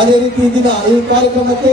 ಅದೇ ರೀತಿ ಇಂದಿನ ಈ ಕಾರ್ಯಕ್ರಮಕ್ಕೆ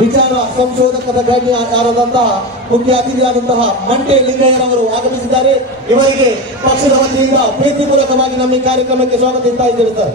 ವಿಚಾರ ಸಂಶೋಧಕದ ಗಣ್ಯರಾದಂತಹ ಮುಖ್ಯ ಅತಿಥಿಯಾದಂತಹ ಮಂಟೆ ಲಿಂಗಯ್ಯನವರು ಆಗಮಿಸಿದ್ದಾರೆ. ಇವರಿಗೆ ಪಕ್ಷದ ವತಿಯಿಂದ ಪ್ರೀತಿಪೂರ್ವಕವಾಗಿ ನಮ್ಮ ಈ कार्यक्रमಕ್ಕೆ स्वागत ಇದ್ದೇವೆ सर।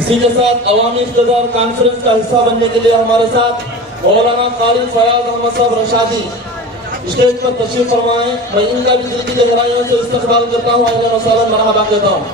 इसी के साथ अवामी इफ्तितार कॉन्फ्रेंस का हिस्सा बनने के लिए हमारे साथ मौलाना खालिद फयाज अहमद साहब रशादी स्टेज पर तशरीफ फरमाएं। मैं इनका भी दिल की गहराइयों से इस्तकबाल करता हूँ, अहलन व सहलन मरहबा कहता हूँ।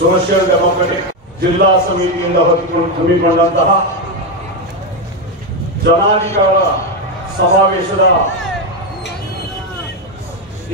सोशल डेमोक्रेटिक जिला समितिಯಿಂದ ಹಮ್ಮಿಕೊಂಡಂತಹ ಜನಾಧಿಕಾರ ಸಮಾವೇಶದ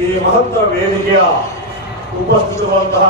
ಈ ಮಹತ್ವ ವೇದಿಕೆಯ ಉಪಸ್ಥಿತರುವಂತಹ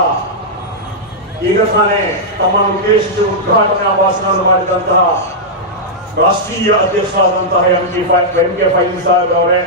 ಈಗ ತಾನೇ ತಮ್ಮನ್ನು ಉದ್ದೇಶಿಸಿ ಉದ್ಘಾಟನಾ ಭಾಷಣವನ್ನು ಮಾಡಿದಂತಹ ರಾಷ್ಟ್ರೀಯ ಅಧ್ಯಕ್ಷರಾದಂತಹ ಎಂ.ಕೆ. ಫೈಜಲ್ ಸಾಹೇಬ್ ಅವರೇ,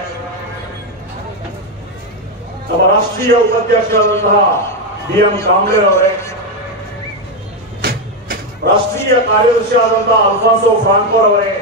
ನಮ್ಮ ರಾಷ್ಟ್ರೀಯ ಉಪಾಧ್ಯಕ್ಷರಾದಂತಹ ಬಿ.ಎಂ. ಕಾಂಬ್ಳೆ ಅವರೇ, ರಾಷ್ಟ್ರೀಯ ಕಾರ್ಯದರ್ಶಿಯಾದಂತಹ ಅಲ್ಫಾನ್ಸೋ ಫ್ರಾಂಕೋರ್ ಅವರೇ,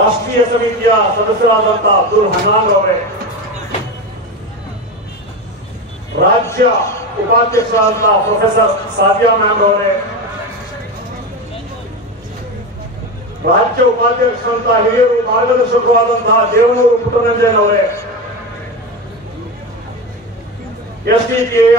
ರಾಷ್ಟ್ರೀಯ ಸಮಿತಿಯ ಸದಸ್ಯರಾದಂತಹ ಅಬ್ದುಲ್ ಹನಾನ್ ಅವರೇ, राज्य उपाध्यक्ष प्रोफेसर सादिया मैम रवरे, राज्य उपाध्यक्ष हिरियरू मार्गदर्शकराದಂತಹ ದೇವನೂರು ಪುಟ್ಟರಂಜನ್ ಅವರೇ, ಎಸ್ಡಿಪಿಯ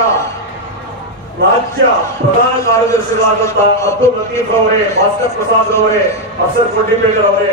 राज्य प्रधान ಕಾರ್ಯದರ್ಶಿಗಳಾದಂತಹ ಅಬ್ದುಲ್ ಲತೀಫ್ ರವರೇ, ಭಾಸ್ಕರ್ ಪ್ರಸಾದ್ ರವರೇ, ಅಫ್ಸರ್ ಕೊಡ್ಡಿಪೇಟರ್ ಅವರೇ,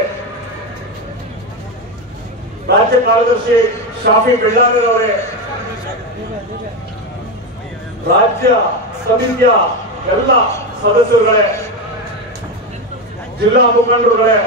राज्य ಕಾರ್ಯದರ್ಶಿ ಶಾಫಿ ಬೆಳ್ಳಾರೆ ರವರೇ, राज्य समितिಯ ಎಲ್ಲ ಸದಸ್ಯರುಗಳೇ, ಜಿಲ್ಲಾ ಮುಖಂಡರುಗಳೇ,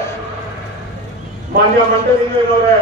ಮಾನ್ಯ ಮಂಟಲಿಂಗಯ್ಯನವರೇ,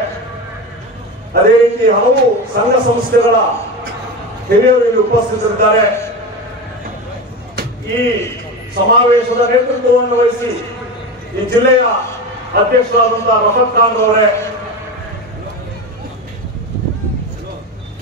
ಅದೇ ರೀತಿ ಹಲವು ಸಂಘ ಸಂಸ್ಥೆಗಳ ಹಿರಿಯರು ಇಲ್ಲಿ ಉಪಸ್ಥಿತರಿದ್ದಾರೆ. ಈ ಸಮಾವೇಶದ ನೇತೃತ್ವವನ್ನು ವಹಿಸಿ ಈ ಜಿಲ್ಲೆಯ ಅಧ್ಯಕ್ಷರಾದಂತಹ ರಫತ್ ಖಾನ್ ಅವರೇ,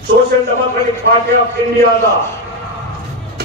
ಸೋಷಿಯಲ್ ಡೆಮೋಕ್ರೆಟಿಕ್ ಪಾರ್ಟಿ ಆಫ್ ಇಂಡಿಯಾದ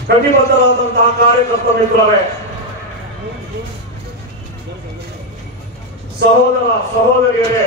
ಕಟಿಬದ್ಧರಾದಂತಹ ಕಾರ್ಯಕರ್ತ ಮಿತ್ರರೇ, ಸಹೋದರ ಸಹೋದರಿಯರೇ,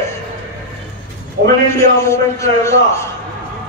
ವುಮೆನ್ ಇಂಡಿಯಾ ಮೂವ್ಮೆಂಟ್ನ ಎಲ್ಲ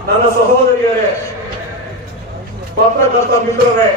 ನನ್ನ ಸಹೋದರಿಯರೇ, ಪತ್ರಕರ್ತ ಮಿತ್ರರೇ,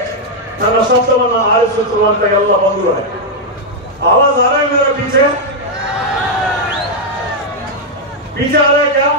ನನ್ನ ಶಬ್ದವನ್ನು ಆಲಿಸುತ್ತಿರುವಂತ ಎಲ್ಲ ಬಂಧುಗಳೇ, आवाज आ रहा है मेरे पीछे? पीछे आ रहा है क्या?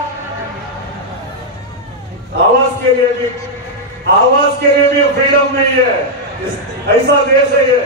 आवाज के लिए भी फ्रीडम नहीं है, ऐसा देश है ये।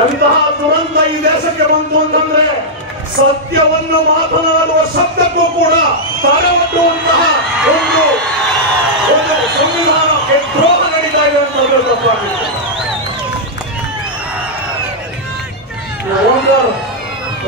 ಎಂತಹ ದುರಂತ ಈ ದೇಶಕ್ಕೆ ಬಂತು ಅಂತಂದ್ರೆ ಸತ್ಯವನ್ನು ಮಾತನಾಡುವ ಶಬ್ದಕ್ಕೂ ಕೂಡ ತಡೆ ಒಡ್ಡುವಂತಹ ಒಂದು ಸಂವಿಧಾನಕ್ಕೆ ದ್ರೋಹ ನಡೀತಾ ಇದೆ ಅಂತಂದ್ರೆ ತಪ್ಪಾಗಿದೆ.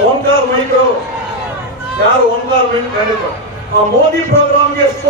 ಓಂಕಾರ ಮೈಕ್ರೋ ಯಾರು ಓಂಕಾರ ಹೇಳಿದ್ರು, ಆ ಮೋದಿ ಪ್ರೋಗ್ರಾಮ್ಗೆ ಎಷ್ಟು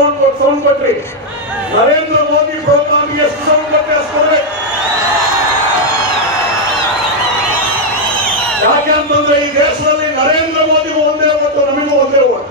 ಸೌಂಡ್ ಕೊಟ್ರಿ, ನರೇಂದ್ರ ಮೋದಿ ಪ್ರೋಗ್ರಾಮ್ಗೆ ಎಷ್ಟು ಸೌಂಡ್ ಕೊಟ್ಟರೆ ಅಷ್ಟು ಕೊಡ್ಬೇಕು. ಯಾಕೆ ಅಂತಂದ್ರೆ ಈ ದೇಶದಲ್ಲಿ ನರೇಂದ್ರ ಮೋದಿಗೂ ಒಂದೇ ಓಟು, ನಮಗೂ ಒಂದೇ ಓಟು.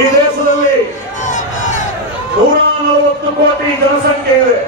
ಈ ದೇಶದಲ್ಲಿ 140 ಕೋಟಿ ಜನಸಂಖ್ಯೆ ಇದೆ.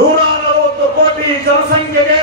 140 ಕೋಟಿ ಜನಸಂಖ್ಯೆಗೆ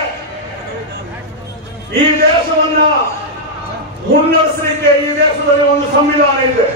ಈ ದೇಶವನ್ನ ಮುನ್ನಡೆಸಲಿಕ್ಕೆ ಈ ದೇಶದಲ್ಲಿ ಒಂದು ಸಂವಿಧಾನ ಇದೆ.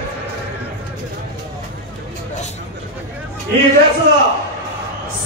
ಈ ದೇಶದ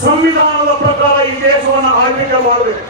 ಸಂವಿಧಾನದ ಪ್ರಕಾರ ಈ ದೇಶವನ್ನು ಆಳ್ವಿಕೆ ಮಾಡಬೇಕು.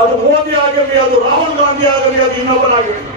ಅದು ಮೋದಿ ಆಗಿರಲಿ, ಅದು ರಾಹುಲ್ ಗಾಂಧಿ ಆಗಲಿ, ಅದು ಇನ್ನೊಬ್ಬರಾಗಿರಲಿ.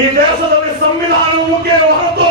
ಈ ದೇಶದಲ್ಲಿ ಸಂವಿಧಾನ ಮುಖ್ಯ ಹೊರತು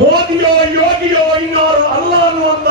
ಮೋದಿಯೋ ಯೋಗಿಯೋ ಇನ್ನಾರು ಅಲ್ಲ ಅನ್ನುವಂತ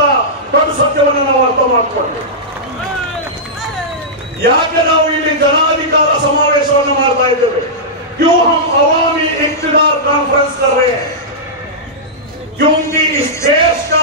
ಕಡು ಸತ್ಯವನ್ನು ನಾವು ಅರ್ಥ ಮಾಡಿಕೊಳ್ಳಬೇಕು. ಯಾಕೆ ನಾವು ಇಲ್ಲಿ ಜನಾಧಿಕಾರ ಸಮಾವೇಶವನ್ನು ಮಾಡ್ತಾ ಇದ್ದೇವೆ? क्यों हम अवामी इफ्तितार कॉन्फ्रेंस कर रहे हैं? क्योंकि इस देश का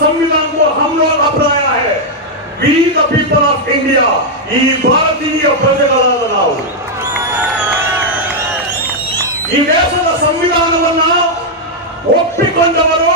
संविधान को हम लोग अपनाया है. We the people of India, ಈ ಭಾರತೀಯ ಪ್ರಜೆಗಳಾದ ನಾವು ಈ ದೇಶದ ಸಂವಿಧಾನವನ್ನ ಒಪ್ಪಿಕೊಂಡವರು,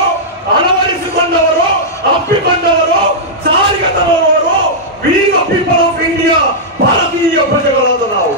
ಅಳವಡಿಸಿಕೊಂಡವರು, ಅಪ್ಪಿಕೊಂಡವರು, ಜಾರಿಗೆ ತರುವವರು we the people of India, ಭಾರತೀಯ ಪ್ರಜೆಗಳಾದ ನಾವು.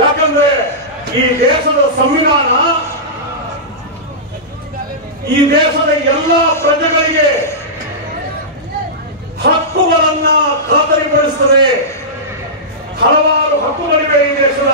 ಯಾಕಂದ್ರೆ ಈ ದೇಶದ ಸಂವಿಧಾನ ಈ ದೇಶದ ಎಲ್ಲ ಪ್ರಜೆಗಳಿಗೆ ಹಕ್ಕುಗಳನ್ನ ಖಾತರಿಪಡಿಸುತ್ತದೆ. ಹಲವಾರು ಹಕ್ಕುಗಳಿವೆ ಈ ದೇಶದ.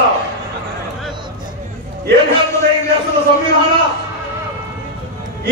ಏನ್ ಹೇಳ್ತದೆ ಈ ದೇಶದ ಸಂವಿಧಾನ?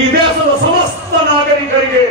ಈ ದೇಶದ ಸಮಸ್ತ ನಾಗರಿಕರಿಗೆ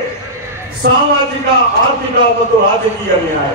ಸಾಮಾಜಿಕ, ಆರ್ಥಿಕ ಮತ್ತು ರಾಜಕೀಯ ನ್ಯಾಯ.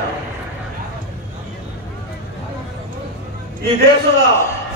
ಈ ದೇಶದ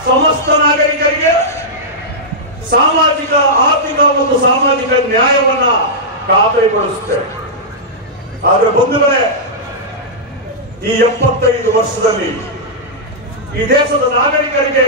ಸಮಸ್ತ ನಾಗರಿಕರಿಗೆ ಸಾಮಾಜಿಕ, ಆರ್ಥಿಕ ಮತ್ತು ಸಾಮಾಜಿಕ ನ್ಯಾಯವನ್ನ ಖಾತರಿಪಡಿಸುತ್ತೆ. ಆದ್ರೆ ಬಂಧುಗಳೇ, ಈ 75 ವರ್ಷದಲ್ಲಿ ಈ ದೇಶದ ನಾಗರಿಕರಿಗೆ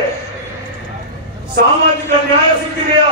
ಸಾಮಾಜಿಕ ನ್ಯಾಯ ಸಿಕ್ಕಿದೆಯಾ,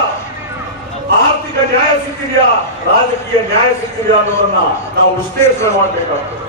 ಆರ್ಥಿಕ ನ್ಯಾಯ ಸಿಕ್ಕಿದೆಯಾ, ರಾಜಕೀಯ ನ್ಯಾಯ ಸಿಕ್ಕಿದೆಯಾ ಅನ್ನೋದನ್ನ ನಾವು ವಿಶ್ಲೇಷಣೆ ಮಾಡಬೇಕಾಗ್ತದೆ.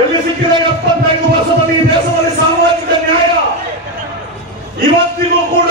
ಎಲ್ಲಿ ಸಿಕ್ಕಿದೆ 75 ವರ್ಷದಲ್ಲಿ ಈ ದೇಶದಲ್ಲಿ ಸಾಮಾಜಿಕ ನ್ಯಾಯ? ಇವತ್ತಿಗೂ ಕೂಡ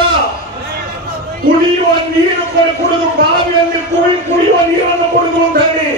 ಕುಡಿಯುವ ನೀರು ಕುಡಿದು ಬಾವಿಯಲ್ಲಿ ಕುಡಿಯುವ ನೀರನ್ನು ಕುಡಿದು ಅಂತ ಹೇಳಿ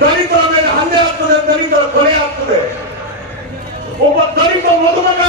ದಲಿತರ ಮೇಲೆ ಹಲ್ಲೆ ಆಗ್ತದೆ, ದಲಿತರ ಕೊಲೆ ಆಗ್ತದೆ. ಒಬ್ಬ ದಲಿತ ಮದುಮಗ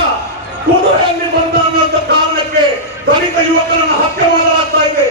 ಕುದುರೆಯಲ್ಲಿ ಬಂದ ಅನ್ನೋ ಕಾರಣಕ್ಕೆ ದಲಿತ ಯುವಕರನ್ನು ಹತ್ಯೆ ಮಾಡಲಾಗ್ತಾ ಇದೆ.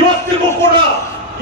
ಇವತ್ತಿಗೂ ಕೂಡ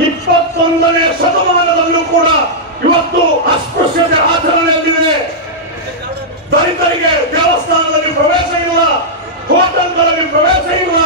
21ನೇ ಶತಮಾನದಲ್ಲೂ ಕೂಡ ಇವತ್ತು ಅಸ್ಪೃಶ್ಯತೆ ಆಚರಣೆಯಲ್ಲಿದೆ. ದಲಿತರಿಗೆ ದೇವಸ್ಥಾನದಲ್ಲಿ ಪ್ರವೇಶ ಇಲ್ಲ, ಹೋಟೆಲ್ಗಳಲ್ಲಿ ಪ್ರವೇಶ ಇಲ್ಲ,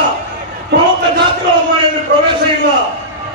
ಪ್ರಮುಖ ಜಾತಿಗಳ ಮನೆಯಲ್ಲಿ ಪ್ರವೇಶ ಇಲ್ಲ.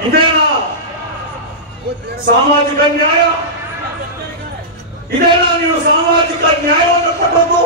ಇದೇನಾ ಸಾಮಾಜಿಕ ನ್ಯಾಯ? ಇದೇನಾ ನೀವು ಸಾಮಾಜಿಕ ನ್ಯಾಯವನ್ನು ಕೊಟ್ಟದ್ದು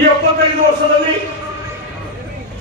ಈ 75 ವರ್ಷದಲ್ಲಿ?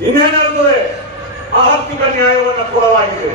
ಇನ್ನೇನಿರ್ತದೆ? ಆರ್ಥಿಕ ನ್ಯಾಯವನ್ನು ಕೊಡಲಾಗಿದೆ.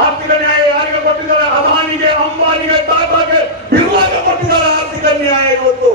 ಆರ್ಥಿಕ ನ್ಯಾಯ ಯಾರಿಗೆ ಕೊಟ್ಟಿದ್ದಾರೆ? ಅದಾನಿಗೆ, ಅಂಬಾನಿಗೆ, ಟಾಟಾಗೆ, ಬಿರ್ಲಾಗೆ ಕೊಟ್ಟಿದ್ದಾರೆ ಆರ್ಥಿಕ ನ್ಯಾಯ. ಇವತ್ತು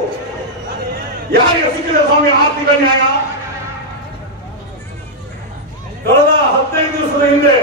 ಯಾರಿಗೆ ಸಿಕ್ಕಿದೆ ಸ್ವಾಮಿ ಆರ್ಥಿಕ ನ್ಯಾಯ? ಕಳೆದ 15 ದಿವಸದ ಹಿಂದೆ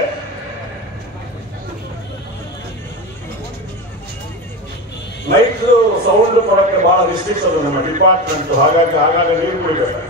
ಲೈಟ್ ಸೌಂಡ್ ಕೊಡಕ್ಕೆ ಬಹಳ ರಿಸ್ಟ್ರಿಕ್ಷನ್ ನಮ್ಮ ಡಿಪಾರ್ಟ್ಮೆಂಟ್. ಹಾಗಾಗಿ ಆಗಾಗ ನೀರು ಕುಡಿಬೇಕು.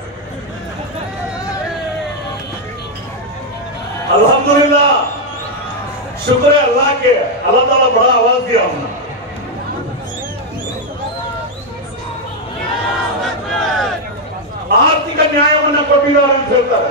अल्हम्दुलिल्लाह, शुक्र है अल्लाह के, अल्लाह ताला बड़ा आवाज दिया हमने. ಆರ್ಥಿಕ ನ್ಯಾಯವನ್ನು ಕೊಟ್ಟಿದ್ದಾರೆ ಅಂತ ಹೇಳ್ತಾರೆ.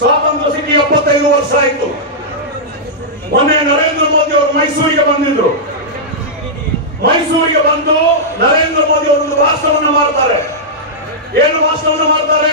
ಸ್ವಾತಂತ್ರ್ಯ ಸಿಕ್ಕಿ 75 ವರ್ಷ ಆಯಿತು. ಮೊನ್ನೆ ನರೇಂದ್ರ ಮೋದಿ ಅವರು ಮೈಸೂರಿಗೆ ಬಂದಿದ್ರು. ಮೈಸೂರಿಗೆ ಬಂದು ನರೇಂದ್ರ ಮೋದಿ ಅವರೊಂದು ಭಾಷಣವನ್ನು ಮಾಡ್ತಾರೆ. ಏನು ಭಾಷಣವನ್ನು ಮಾಡ್ತಾರೆ?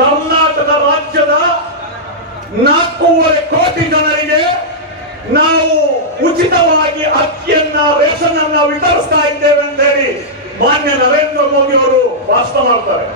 ಕರ್ನಾಟಕ ರಾಜ್ಯದ 4.5 ಕೋಟಿ ಜನರಿಗೆ ನಾವು ಉಚಿತವಾಗಿ ಅಕ್ಕಿಯನ್ನ, ರೇಷನ್ ಅನ್ನ ವಿತರಿಸ್ತಾ ಇದ್ದೇವೆ ಅಂತ ಹೇಳಿ ಮಾನ್ಯ ನರೇಂದ್ರ ಮೋದಿ ಅವರು ಭಾಷಣ ಮಾಡ್ತಾರೆ.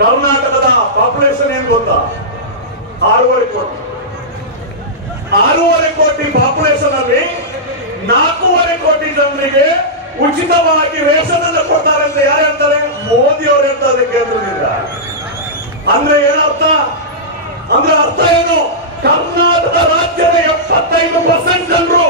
ಕರ್ನಾಟಕದ ಪಾಪ್ಯುಲೇಷನ್ ಏನ್ ಗೊತ್ತಾ? 6.5 ಕೋಟಿ. 6.5 ಕೋಟಿ ಪಾಪ್ಯುಲೇಷನ್ ಅಲ್ಲಿ 4.5 ಕೋಟಿ ಜನರಿಗೆ ಉಚಿತವಾಗಿ ರೇಷನ್ ಅನ್ನು ಕೊಡ್ತಾರೆ ಅಂತ ಯಾರು ಹೇಳ್ತಾರೆ? ಮೋದಿ ಅವರು ಹೇಳ್ತಾರೆ ಕೇಂದ್ರದಿಂದ. ಅಂದ್ರೆ ಏನರ್ಥ? ಅಂದ್ರೆ ಅರ್ಥ ಏನು? ಕರ್ನಾಟಕ ರಾಜ್ಯದ 75% ಜನರು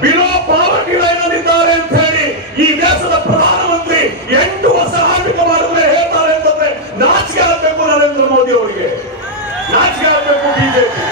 ಬಿಲೋ ಪಾವರ್ಟಿ ಲೈನ್ ಅಲ್ಲಿದ್ದಾರೆ ಅಂತ ಹೇಳಿ ಈ ದೇಶದ ಪ್ರಧಾನಮಂತ್ರಿ 8 ವರ್ಷ ಆಳ್ವಿಕೆ ಮಾಡಿದ್ರೆ ಹೇಳ್ತಾರೆ ಅಂತಂದ್ರೆ ನಾಚಿಕೆ ಆಗಬೇಕು ನರೇಂದ್ರ ಮೋದಿ ಅವರಿಗೆ, ನಾಚಿಕೆ ಆಗಬೇಕು ಬಿಜೆಪಿ.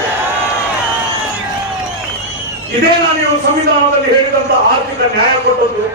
ಇದೇನಾ ನೀವು ಸಂವಿಧಾನದಲ್ಲಿ ಹೇಳಿದಂತ ಆರ್ಥಿಕ ನ್ಯಾಯ ಕೊಟ್ಟದ್ದು?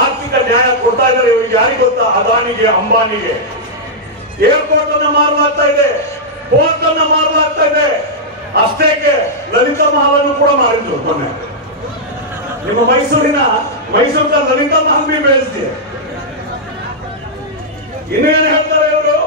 ಆರ್ಥಿಕ ನ್ಯಾಯ ಕೊಡ್ತಾ ಇದ್ದಾರೆ ಇವರಿಗೆ ಯಾರಿಗೆ ಗೊತ್ತಾ? ಅದಾನಿಗೆ, ಅಂಬಾನಿಗೆ. ಏರ್ಪೋರ್ಟ್ ಅನ್ನ ಮಾರಲಾಗ್ತಾ ಇದೆ, ಪೋರ್ಟ್ ಅನ್ನ ಮಾರಲಾಗ್ತಾ ಇದೆ. ಅಷ್ಟೇಕೆ ಲಲಿತಾ ಮಹಲ್ ಅನ್ನು ಕೂಡ ಮಾರಿದ್ರು ಮೊನ್ನೆ. ನಿಮ್ಮ ಮೈಸೂರು ಲಲಿತಾ ಮಹಲ್ ಬಿ ಬೆಳೆಸಿದೆ. ಇನ್ನೇನು ಹೇಳ್ತಾರೆ ಇವರು?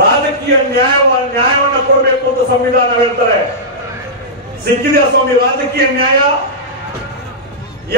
ರಾಜಕೀಯ ನ್ಯಾಯವನ್ನು ಕೊಡಬೇಕು ಅಂತ ಸಂವಿಧಾನ ಹೇಳ್ತಾರೆ. ಸಿಕ್ಕಿದೆಯಾ ಸ್ವಾಮಿ ರಾಜಕೀಯ ನ್ಯಾಯ?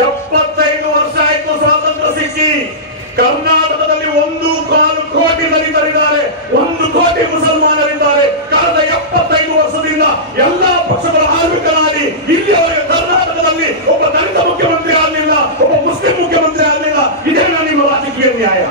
75 ವರ್ಷ ಆಯ್ತು ಸ್ವಾತಂತ್ರ್ಯ ಸಿಕ್ಕಿ. ಕರ್ನಾಟಕದಲ್ಲಿ 1.25 ಕೋಟಿ ದಲಿತರಿದ್ದಾರೆ, 1 ಕೋಟಿ ಮುಸಲ್ಮಾನರಿದ್ದಾರೆ. ಕಳೆದ 75 ವರ್ಷದಿಂದ ಎಲ್ಲಾ ಪಕ್ಷಗಳ ಆಳ್ವಿಕರಾಗಿ ಇಲ್ಲಿಯವರೆಗೆ ಕರ್ನಾಟಕದಲ್ಲಿ ಒಬ್ಬ ದಲಿತ ಮುಖ್ಯಮಂತ್ರಿ ಆಗಲಿಲ್ಲ, ಒಬ್ಬ ಮುಸ್ಲಿಂ ಮುಖ್ಯಮಂತ್ರಿ ಆಗಲಿಲ್ಲ. ಇದೇನಾ ನಿಮ್ಮ ರಾಜಕೀಯ ನ್ಯಾಯ?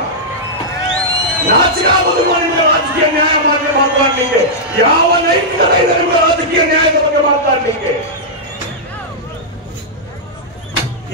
ನಾಚಿಕೆ ಆಗೋದು ನಿಮಗೆ ರಾಜಕೀಯ ನ್ಯಾಯ ಮಾತಾಡಲಿಕ್ಕೆ? ಯಾವ ನೈತಿಕತೆ ಇದೆ ನಿಮಗೆ ರಾಜಕೀಯ ನ್ಯಾಯದ ಬಗ್ಗೆ ಮಾತಾಡಲಿಕ್ಕೆ?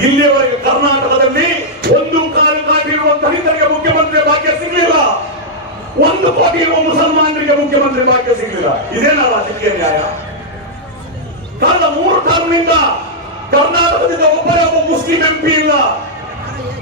ಇಲ್ಲಿಯವರೆಗೆ ಕರ್ನಾಟಕದಲ್ಲಿ 1.25 ಕೋಟಿ ಇರುವ ದಲಿತರಿಗೆ ಮುಖ್ಯಮಂತ್ರಿ ಭಾಗ್ಯ ಸಿಗಲಿಲ್ಲ, 1 ಕೋಟಿ ಇರುವ ಮುಸಲ್ಮಾನರಿಗೆ ಮುಖ್ಯಮಂತ್ರಿ ಭಾಗ್ಯ ಸಿಗಲಿಲ್ಲ. ಇದೇನಾ ರಾಜಕೀಯ ನ್ಯಾಯ? ಕಳೆದ 3 ಟರ್ಮ್ನಿಂದ ಕರ್ನಾಟಕದಿಂದ ಒಬ್ಬರೇ ಒಬ್ಬ ಮುಸ್ಲಿಂ ಎಂಪಿ ಇಲ್ಲ.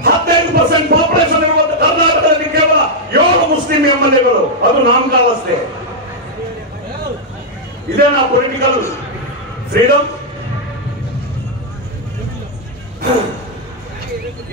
15% ಪಾಪ್ಯುಲೇಷನ್ ಇರುವ ನಾಮಕಾವಸ್ಥೆ. ಇದೇನಾ ಪೊಲಿಟಿಕಲ್ ಫ್ರೀಡಮ್?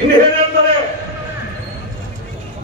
ಇನ್ನು ಏನ್ ಹೇಳ್ತಾರೆ?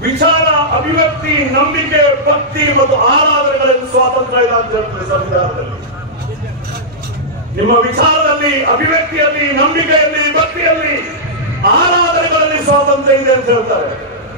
ವಿಚಾರ, ಅಭಿವ್ಯಕ್ತಿ, ನಂಬಿಕೆ, ಭಕ್ತಿ ಮತ್ತು ಆರಾಧನೆಗಳಲ್ಲಿ ಸ್ವಾತಂತ್ರ್ಯ ಇದೆ ಅಂತ ಹೇಳ್ತಾರೆ ಸಂವಿಧಾನದಲ್ಲಿ. ನಿಮ್ಮ ವಿಚಾರದಲ್ಲಿ, ಅಭಿವ್ಯಕ್ತಿಯಲ್ಲಿ, ನಂಬಿಕೆಯಲ್ಲಿ, ಭಕ್ತಿಯಲ್ಲಿ, ಆರಾಧನೆಗಳಲ್ಲಿ ಸ್ವಾತಂತ್ರ್ಯ ಇದೆ ಅಂತ ಹೇಳ್ತಾರೆ.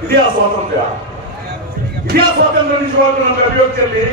ಇದೆಯಾ ಸ್ವಾತಂತ್ರ್ಯ? ಇದೆಯಾ ಸ್ವಾತಂತ್ರ್ಯ ನಿಜವಾಗ್ಲೂ ನಮ್ಮ ಅಭಿವ್ಯಕ್ತಿಯಲ್ಲಿ?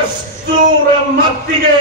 ಎಷ್ಟರ ಮಟ್ಟಿಗೆ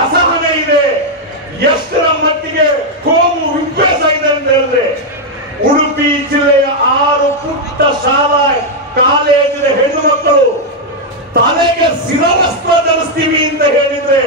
ಅಸಹನೆ ಇದೆ, ಎಷ್ಟರ ಮಟ್ಟಿಗೆ ಕೋಮು ವಿದ್ವೇಷ ಇದೆ ಅಂತ ಹೇಳಿದ್ರೆ, ಉಡುಪಿ ಜಿಲ್ಲೆಯ 6 ಪುಟ್ಟ ಶಾಲಾ ಕಾಲೇಜಿನ ಹೆಣ್ಣು ಮಕ್ಕಳು ತಲೆಗೆ ಶಿರವಸ್ತ್ರ ಧರಿಸ್ತೀವಿ ಅಂತ ಹೇಳಿದ್ರೆ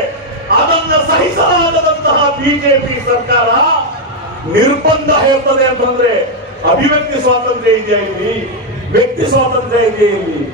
ಅದನ್ನ ಸಹಿಸಲಾಗದಂತಹ ಬಿಜೆಪಿ ಸರ್ಕಾರ ನಿರ್ಬಂಧ ಹೇಳ್ತದೆ ಅಂತಂದ್ರೆ ಅಭಿವ್ಯಕ್ತಿ ಸ್ವಾತಂತ್ರ್ಯ ಇದೆಯಾ ಇಲ್ಲಿ? व्यक्ति स्वातंत्र्य के लिए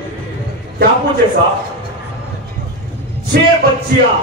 क्या पूछे साहब? 6 बच्चियां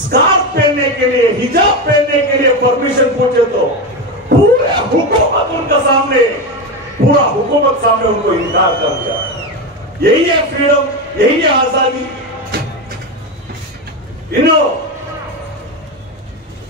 स्कार्फ पहनने के लिए, हिजाब पहनने के लिए परमिशन पूछे तो पूरे हुकूमत उनके सामने, पूरा हुकूमत सामने उनको इनकार कर दिया. यही है फ्रीडम, यही है आजादी. ಇನ್ನು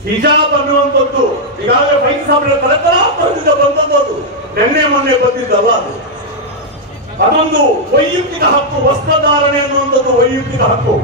ಹಿಜಾಬ್ ಅನ್ನುವಂಥದ್ದು ಈಗಾಗಲೇ 5 ಸಾವಿರ ಕಲೆಕ್ಟರ್ ಬಂದದ್ದು, ನಿನ್ನೆ ಮೊನ್ನೆ ಬಂದಿದ್ದಲ್ಲ. ಅದೊಂದು ವೈಯಕ್ತಿಕ ಹಕ್ಕು. ವಸ್ತ್ರಧಾರಣೆ ಅನ್ನುವಂಥದ್ದು ವೈಯಕ್ತಿಕ ಹಕ್ಕು.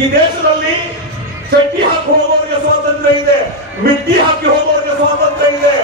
ಈ ದೇಶದಲ್ಲಿ ಚಡ್ಡಿ ಹಾಕಿ ಹೋಗೋರಿಗೆ ಸ್ವಾತಂತ್ರ್ಯ ಇದೆ, ಮಿಡ್ಡಿ ಹಾಕಿ ಹೋಗೋರಿಗೆ ಸ್ವಾತಂತ್ರ್ಯ ಇದೆ,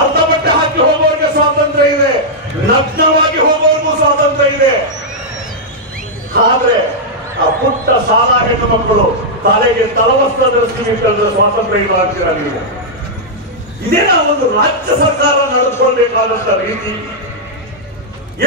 ಅರ್ಧ ಬಟ್ಟೆ ಹಾಕಿ ಹೋಗೋರಿಗೆ ಸ್ವಾತಂತ್ರ್ಯ ಇದೆ, ನಗ್ನವಾಗಿ ಹೋಗೋರಿಗೂ ಸ್ವಾತಂತ್ರ್ಯ ಇದೆ. ಆದ್ರೆ ಆ ಪುಟ್ಟ ಶಾಲಾ ಹೆಣ್ಣು ಮಕ್ಕಳು ತಲೆಗೆ ತಲವಸ್ತ್ರ ಧರಿಸ್ತೀವಿ ಅಂತಂದ್ರೆ ಸ್ವಾತಂತ್ರ್ಯ ಇಲ್ಲ ಅಂತೀರ ನೀವು? ಇದೇನಾ ಒಂದು ರಾಜ್ಯ ಸರ್ಕಾರ ನಡೆದುಕೊಳ್ಬೇಕಾದಂತ ರೀತಿ?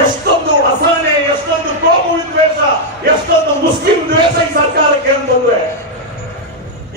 ಎಷ್ಟೊಂದು ಅಸಹನೆ, ಎಷ್ಟೊಂದು ಕೋಮು ವಿದ್ವೇಷ, ಎಷ್ಟೊಂದು ಮುಸ್ಲಿಂ ದ್ವೇಷ ಈ ಸರ್ಕಾರಕ್ಕೆ ಅಂತಂದ್ರೆ,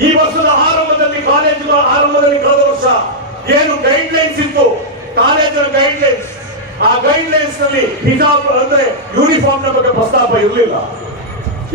ಈ ವರ್ಷದ ಆರಂಭದಲ್ಲಿ ಕಾಲೇಜುಗಳ ಆರಂಭದಲ್ಲಿ ಕಳೆದ ವರ್ಷ ಏನು ಗೈಡ್ ಲೈನ್ಸ್ ಇತ್ತು, ಕಾಲೇಜಿನ ಗೈಡ್ ಲೈನ್ಸ್, ಆ ಗೈಡ್ ಲೈನ್ಸ್ ನಲ್ಲಿ ಹಿಜಾಬ್ ಅಂದ್ರೆ ಯೂನಿಫಾರ್ಮ್ ನ ಬಗ್ಗೆ ಪ್ರಸ್ತಾಪ ಇರಲಿಲ್ಲ.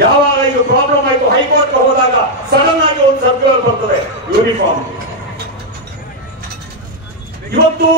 ಯಾವಾಗ ಇದು ಪ್ರಾಬ್ಲಮ್ ಆಯ್ತು, ಹೈಕೋರ್ಟ್ ಹೋದಾಗ ಸಡನ್ ಆಗಿ ಒಂದು ಸರ್ಕ್ಯುಲರ್ ಬರ್ತದೆ ಯೂನಿಫಾರ್ಮ್. ಇವತ್ತು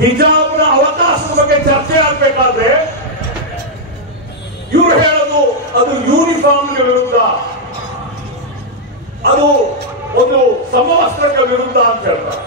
ಹಿಜಾಬ್ನ ಅವಕಾಶದ ಬಗ್ಗೆ ಚರ್ಚೆ ಆಗ್ಬೇಕಾದ್ರೆ ಇವರು ಹೇಳೋದು ಅದು ಯೂನಿಫಾರ್ಮ್ಗೆ ವಿರುದ್ಧ, ಅದು ಒಂದು ಸಮವಸ್ತ್ರಕ್ಕೆ ವಿರುದ್ಧ ಅಂತ ಹೇಳ್ತಾರೆ.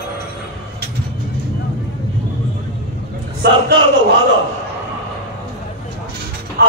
ಸರ್ಕಾರದ ವಾದ.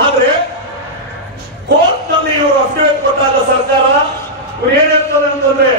ಆದ್ರೆ ಕೋರ್ಟ್ ನಲ್ಲಿ ಇವರು ಅಫಿಡವಿಟ್ ಕೊಟ್ಟಾಗ ಸರ್ಕಾರ ಇವ್ರು ಏನ್ ಹೇಳ್ತಾರೆ ಅಂತಂದ್ರೆ,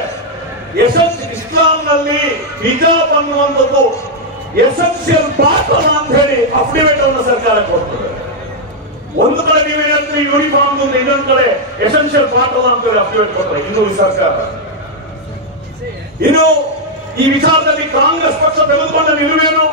ಇಸ್ಲಾಂನಲ್ಲಿ ಹಿಜಾಬ್ ಅನ್ನುವಂಥದ್ದು ಎಸೆನ್ಷಿಯಲ್ ಪಾರ್ಟ್ ಅಲ್ಲ ಅಂತ ಹೇಳಿ ಅಫಿಡವಿಟ್ ಅನ್ನು ಸರ್ಕಾರ ಕೊಡ್ತದೆ. ಒಂದು ಕಡೆ ನೀವು ಹೇಳ್ತೀರಿ ಯೂನಿಫಾರ್ಮ್, ಇನ್ನೊಂದು ಕಡೆ ಎಸೆನ್ಷಿಯಲ್ ಪಾರ್ಟ್ ಅಲ್ಲ ಅಂತ ಹೇಳಿ ಅಫಿಡವಿಟ್ ಕೊಡ್ತಾರೆ ಇನ್ನು ಈ ಸರ್ಕಾರ. ಇನ್ನು ಈ ವಿಚಾರದಲ್ಲಿ ಕಾಂಗ್ರೆಸ್ ಪಕ್ಷ ತೆಗೆದುಕೊಂಡ ನಿಲುವೇನು?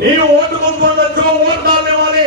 ನೀವು वोट गुंतवाना जो वोट डालने वाले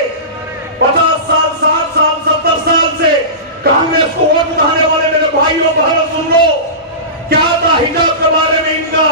50 साल 60 साल 70 साल से कांग्रेस को वोट उठाने वाले मेरे भाइयों बहनों सुन लो, क्या था हिजाब के बारे में इनका?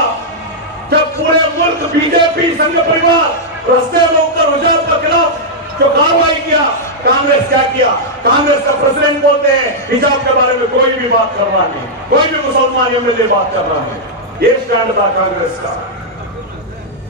जब पूरे मुल्क बीजेपी संघ परिवार रस्ते में उतर हिजाब के खिलाफ जो कार्रवाई किया, कांग्रेस क्या किया? कांग्रेस का प्रेसिडेंट बोलते हैं हिजाब के बारे में कोई भी बात करना नहीं, कोई भी मुसलमान एमएलए बात करना नहीं. ये स्टैंड था कांग्रेस का.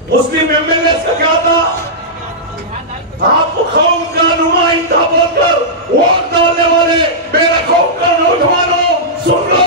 मुस्लिम एमएलए का क्या था? आप कौम का नुमाइंदा बोलकर वोट डालने वाले मेरे कौम का नौजवानों सुन लो,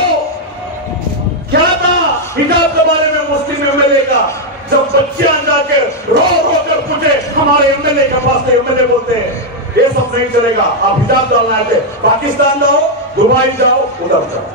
क्या था हिजाब के बारे में मुस्लिम एमएलए का? जब बच्चियां जाके रो रो कर पूछे हमारे एमएलए के पास, तो एमएलए बोलते हैं ये सब नहीं चलेगा, आप हिजाब डालना है पाकिस्तान जाओ, दुबई जाओ, उधर जाओ.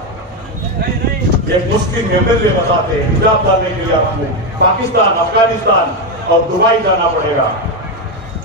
एक मुस्लिम एमएलए बताते हैं हिजाब डालने के लिए आपको पाकिस्तान, अफगानिस्तान और दुबई जाना पड़ेगा.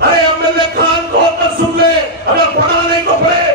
अरे एमएलए खान को सुन ले, अगर पढ़ा नहीं तो पढ़े.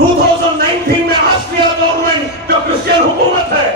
2019 में ऑस्ट्रिया गवर्नमेंट जो क्रिश्चियन हुकूमत है,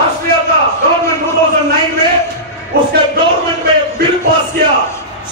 ऑस्ट्रिया का गवर्नमेंट 2009 में उसके गवर्नमेंट में बिल पास किया,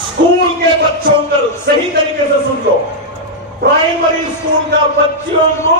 स्कूल के बच्चों को सही तरीके से सुन लो, प्राइमरी स्कूल का बच्चियों को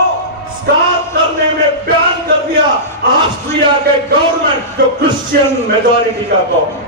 स्कार्फ करने में बैन कर दिया ऑस्ट्रिया के गवर्नमेंट जो क्रिश्चियन मेजॉरिटी का गवर्नमेंट.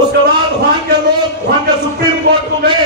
उसके बाद वहां के लोग वहां के सुप्रीम कोर्ट को गए.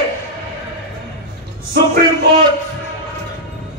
सुप्रीम कोर्ट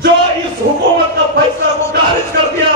जो इस हुकूमत का फैसला को खारिज कर दिया,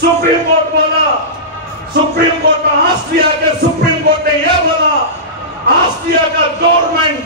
सुप्रीम कोर्ट बोला, सुप्रीम कोर्ट में ऑस्ट्रिया के सुप्रीम कोर्ट ने यह बोला, ऑस्ट्रिया का गवर्नमेंट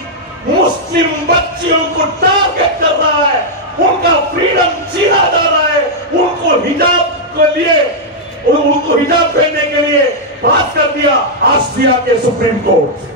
मुस्लिम बच्चियों को टारगेट कर रहा है, उनका फ्रीडम छीना जा रहा है, उनको हिजाब के लिए, उनको हिजाब पहनने के लिए पास कर दिया ऑस्ट्रिया के सुप्रीम कोर्ट।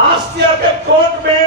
ऑस्ट्रिया के कोर्ट में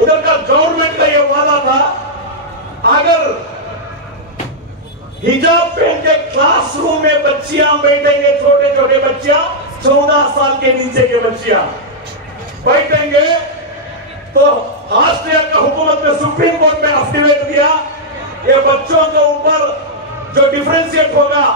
उधर का गवर्नमेंट का यह वादा था, अगर हिजाब पहन के क्लासरूम में बच्चियां बैठेंगे, छोटे छोटे बच्चियां 14 साल के नीचे के बच्चियां बैठेंगे, तो ऑस्ट्रिया का हुकूमत ने सुप्रीम कोर्ट में एफिडेविट दिया, ये बच्चों के ऊपर जो डिफरेंशिएट होगा,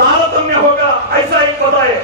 तारतम्य होगा, ऐसा एक बताए,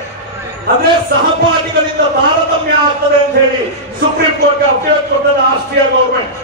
अरे सहपाठिಗಳಿಂದ ತಾರತಮ್ಯ ಆಗ್ತದೆ ಅಂತ ಹೇಳಿ ಸುಪ್ರೀಂ ಕೋರ್ಟ್ ಅಫಿಡವಿಟ್ ಕೊಟ್ಟದ ಆಸ್ಟ್ರಿಯಾ ಗವರ್ನಮೆಂಟ್।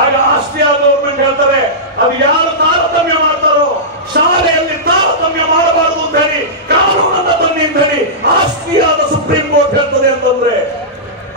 ಆಗ ಆಸ್ಟ್ರಿಯಾ ಗವರ್ನಮೆಂಟ್ ಹೇಳ್ತಾರೆ, ಅದು ಯಾರು ತಾರತಮ್ಯ ಮಾಡ್ತಾರೋ ಶಾಲೆಯಲ್ಲಿ ತಾರತಮ್ಯ ಮಾಡಬಾರದು ಅಂತ ಹೇಳಿ ಕಾನೂನನ್ನ ತನ್ನಿ ಅಂತ ಹೇಳಿ ಆಸ್ಟ್ರಿಯಾದ ಸುಪ್ರೀಂ ಕೋರ್ಟ್ ಹೇಳ್ತದೆ ಅಂತಂದ್ರೆ,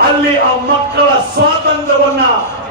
ಅಲ್ಲಿ ಆ ಮಕ್ಕಳ ಸ್ವಾತಂತ್ರ್ಯವನ್ನ,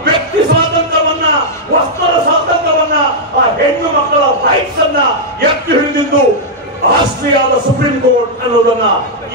ವ್ಯಕ್ತಿ ಸ್ವಾತಂತ್ರ್ಯವನ್ನ, ವಸ್ತ್ರ ಸ್ವಾತಂತ್ರ್ಯವನ್ನ, ಆ ಹೆಣ್ಣು ಮಕ್ಕಳ ರೈಟ್ಸ್ ಅನ್ನ ಎತ್ತಿ ಹಿಡಿದಿದ್ದು ಆಸ್ಟ್ರಿಯಾದ ಸುಪ್ರೀಂ ಕೋರ್ಟ್ ಅನ್ನೋದನ್ನ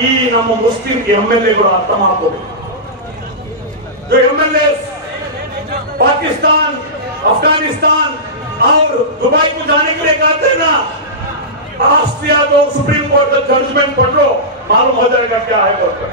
ಈ ನಮ್ಮ ಮುಸ್ಲಿಂ ಎಂಎಲ್ಎಗಳು ಅರ್ಥ ಮಾಡ್ಕೋಬೇಕು। जो एमएलए पाकिस्तान, अफगानिस्तान और दुबई को जाने के लिए कहते हैं ना, ऑस्ट्रिया को सुप्रीम कोर्ट का जजमेंट पढ़ लो, मालूम हो जाएगा क्या है कोर्ट का।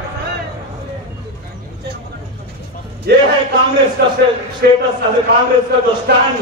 ये है कांग्रेस का स्टेटस, कांग्रेस का जो स्टैंड,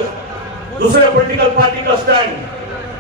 दूसरे पॉलिटिकल पार्टी का स्टैंड,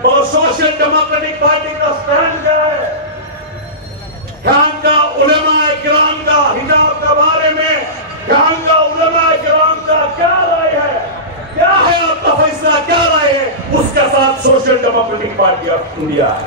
और सोशल डेमोक्रेटिक पार्टी का स्टैंड क्या है? यहाँ का उलेमाए किराम का हिजाब के बारे में, यहाँ का उलेमाए किराम का क्या राय है, क्या है आपका फैसला, क्या राय है, उसके साथ social democratic party of India है।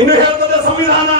ಇನ್ನು ಹೇಳ್ತದೆ ಸಂವಿಧಾನ,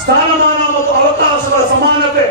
ಸ್ಥಾನಮಾನ ಮತ್ತು ಅವಕಾಶಗಳ ಸಮಾನತೆ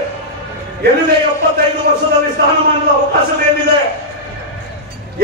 ಎಲ್ಲಿದೆ? 75 ವರ್ಷದಲ್ಲಿ ಸ್ಥಾನಮಾನದ ಅವಕಾಶ ಎಲ್ಲಿದೆ?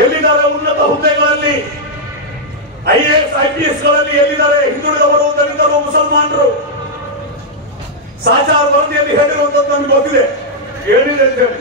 ಎಲ್ಲಿದ್ದಾರೆ ಉನ್ನತ ಹುದ್ದೆಗಳಲ್ಲಿ? IAS IPS ಗಳಲ್ಲಿ ಎಲ್ಲಿದ್ದಾರೆ? ಹಿಂದುಳಿದವರು, ದಲಿತರು, ಮುಸಲ್ಮಾನರು. ಸಾಚಾರ್ ವರದಿಯಲ್ಲಿ ಹೇಳಿರುವಂತದ್ದು ನಮ್ಗೆ ಗೊತ್ತಿದೆ, ಏನಿದೆ ಅಂತ ಹೇಳಿ.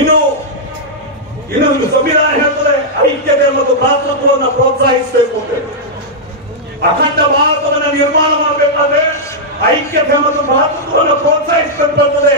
ಇನ್ನು ಸಂವಿಧಾನ ಹೇಳ್ತದೆ ಐಕ್ಯತೆ ಮತ್ತು ಭ್ರಾತೃತ್ವವನ್ನು ಪ್ರೋತ್ಸಾಹಿಸಬೇಕು ಅಂತ ಹೇಳಿ. ಅಖಂಡ ಭಾರತವನ್ನು ನಿರ್ಮಾಣ ಮಾಡಬೇಕಾದ್ರೆ ಐಕ್ಯತೆ ಮತ್ತು ಭ್ರಾತೃತ್ವವನ್ನು ಪ್ರೋತ್ಸಾಹಿಸಬೇಕು ಬರ್ತದೆ,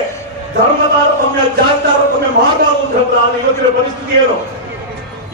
ಧರ್ಮ ತಾರತಮ್ಯ, ಜಾತಿ ತಾರತಮ್ಯ ಮಾಡಬಾರದು ಅಂತ ಹೇಳ್ತಾರೆ. ಆದರೆ ಇವತ್ತಿನ ಪರಿಸ್ಥಿತಿ ಏನು?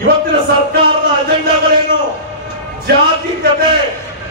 ಇವತ್ತಿನ ಸರ್ಕಾರದ ಅಜೆಂಡಾಗಳೇನು? ಜಾತೀಯತೆ,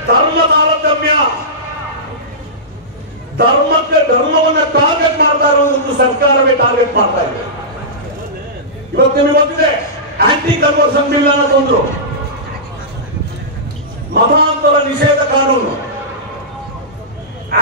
ಧರ್ಮ ತಾರತಮ್ಯ, ಧರ್ಮವನ್ನು ಟಾರ್ಗೆಟ್ ಮಾಡ್ತಾ ಇರೋದು ಸರ್ಕಾರವೇ ಟಾರ್ಗೆಟ್ ಮಾಡ್ತಾ ಇದೆ. ಇವತ್ತು ನಿಮಗೆ ಗೊತ್ತಿದೆ, ಆಂಟಿ ಕನ್ವರ್ಷನ್ ಬಿಲ್ ಅನ್ನ ತಂದ್ರು, ಮತಾಂತರ ನಿಷೇಧ ಕಾನೂನು,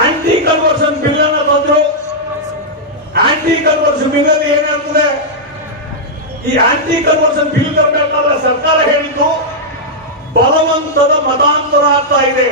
ಆಂಟಿ ಕನ್ವರ್ಷನ್ ಬಿಲ್ ಅನ್ನ ತಂದ್ರು. ಆಂಟಿ ಕನ್ವರ್ಷನ್ ಬಿಲ್ ಅಲ್ಲಿ ಏನಿರ್ತದೆ? ಈ ಆಂಟಿ ಕನ್ವರ್ಷನ್ ಬಿಲ್ ತರಬೇಕಾದ್ರೆ ಸರ್ಕಾರ ಹೇಳಿದ್ದು ಬಲವಂತದ ಮತಾಂತರ ಆಗ್ತಾ ಇದೆ.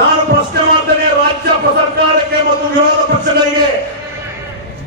ನಾನು ಪ್ರಶ್ನೆ ಮಾಡ್ತೇನೆ ರಾಜ್ಯ ಸರ್ಕಾರಕ್ಕೆ ಮತ್ತು ವಿರೋಧ ಪಕ್ಷಗಳಿಗೆ,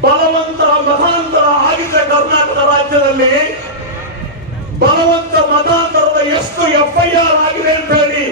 ಬಲವಂತ ಮತಾಂತರ ಆಗಿದ್ರೆ ಕರ್ನಾಟಕ ರಾಜ್ಯದಲ್ಲಿ ಬಲವಂತ ಮತಾಂತರದ ಎಷ್ಟು FIR ಆಗಿದೆ ಅಂತ ಹೇಳಿ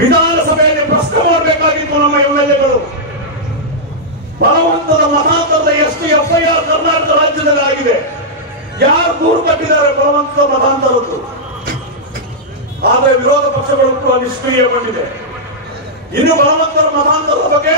ವಿಧಾನಸಭೆಯಲ್ಲಿ ಪ್ರಶ್ನೆ ಮಾಡಬೇಕಾಗಿತ್ತು ನಮ್ಮ MLAಗಳು. ಬಲವಂತದ ಮತಾಂತರದ ಎಷ್ಟು FIR ಕರ್ನಾಟಕ ರಾಜ್ಯದಲ್ಲಿ ಆಗಿದೆ? ಯಾರು ದೂರು ಕಟ್ಟಿದ್ದಾರೆ ಬಲವಂತದ ಮತಾಂತರದ್ದು? ಆದರೆ ವಿರೋಧ ಪಕ್ಷಗಳು ಕೂಡ ನಿಷ್ಕ್ರಿಯ ಬಂದಿದೆ. ಇನ್ನು ಬಲವಂತರ ಮತಾಂತರದ ಬಗ್ಗೆ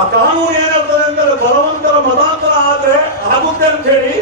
ಆ ಕಾನೂನು ಏನಾಗ್ತದೆ ಅಂದರೆ, ಬಲವಂತರ ಮತಾಂತರ ಆದ್ರೆ ಆಗುತ್ತೆ ಅಂತ ಹೇಳಿ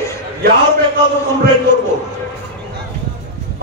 ಯಾರು ಬೇಕಾದ್ರೂ ಕಂಪ್ಲೇಂಟ್ ಕೊಡ್ಬೋದು,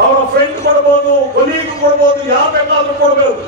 ಅವರ ಫ್ರೆಂಡ್ ಕೊಡ್ಬೋದು, ಕೊಲೀಗ್ ಕೊಡ್ಬೋದು, ಯಾರು ಬೇಕಾದ್ರೂ ಕೊಡ್ಬೋದು.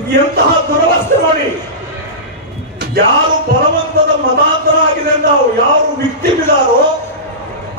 ಇದು ಎಂತಹ ದುರವಸ್ಥೆ ನೋಡಿ. ಯಾರು ಬಲವಂತದ ಮತಾಂತರ ಆಗಿದೆ ಅಂತ ಯಾರು ವಿಕ್ಟಿಮ್ ಇದಾರೋ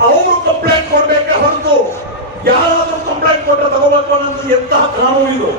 ಅವರು ಕಂಪ್ಲೇಂಟ್ ಕೊಡ್ಬೇಕೆ ಹೊರತು ಯಾರಾದ್ರೂ ಕಂಪ್ಲೇಂಟ್ ಕೊಟ್ಟರೆ ತಗೋಬೇಕು ಅನ್ನೋದು ಎಂತಹ ಕಾನೂನು ಇದು?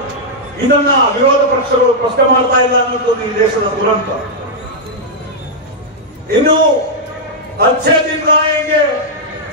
ಇದನ್ನ ವಿರೋಧ ಪಕ್ಷಗಳು ಪ್ರಶ್ನೆ ಮಾಡ್ತಾ ಇಲ್ಲ ಅನ್ನೋದು ಈ ದೇಶದ ದುರಂತ. ಇನ್ನು ಅಚ್ಚೇ ದಿನ ಆಯೆಂಗೆ,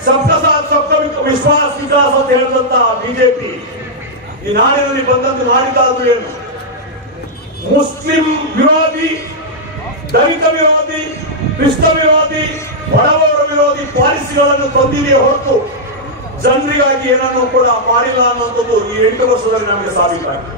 ಸಬ್ಕಾ ಸಾಥ್ ಸಬ್ಕಾ ವಿಶ್ವಾಸ್ ವಿಕಾಸ್ ಅಂತ ಹೇಳಿದಂತ ಬಿಜೆಪಿ ಈ ನಾಡಿನಲ್ಲಿ ಬಂದಂತೆ ಮಾಡಿದ್ದಾದ್ರು ಏನು? ಮುಸ್ಲಿಂ ವಿರೋಧಿ, ದಲಿತ ವಿರೋಧಿ, ಕ್ರಿಸ್ತ ವಿರೋಧಿ, ಬಡವರ ವಿರೋಧಿ ಪಾಲಿಸಿಗಳನ್ನು ತಂದಿದೆಯೇ ಹೊರತು ಜನರಿಗಾಗಿ ಏನನ್ನೂ ಕೂಡ ಮಾಡಿಲ್ಲ ಅನ್ನುವಂಥದ್ದು ಈ 8 ವರ್ಷದಲ್ಲಿ ನಮಗೆ ಸಾಬೀತಾಗಿದೆ.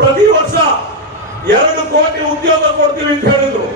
ಪ್ರತಿ ವರ್ಷ 2 ಕೋಟಿ ಉದ್ಯೋಗ ಕೊಡ್ತೀವಿ ಅಂತ ಹೇಳಿದ್ರು.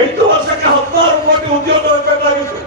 8 ವರ್ಷಕ್ಕೆ 16 ಕೋಟಿ ಉದ್ಯೋಗ ಬೇಕಾಗಿತ್ತು.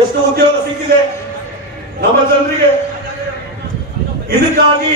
ಎಷ್ಟು ಉದ್ಯೋಗ ಸಿಕ್ಕಿದೆ ನಮ್ಮ ಜನರಿಗೆ? ಇದಕ್ಕಾಗಿ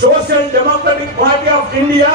ಸೋಷಿಯಲ್ ಡೆಮೊಕ್ರೆಟಿಕ್ ಪಾರ್ಟಿ ಆಫ್ ಇಂಡಿಯಾ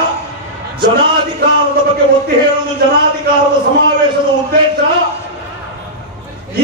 ಜನಾಧಿಕಾರದ ಬಗ್ಗೆ ಒತ್ತಿ ಹೇಳುವುದು, ಜನಾಧಿಕಾರದ ಸಮಾವೇಶದ ಉದ್ದೇಶ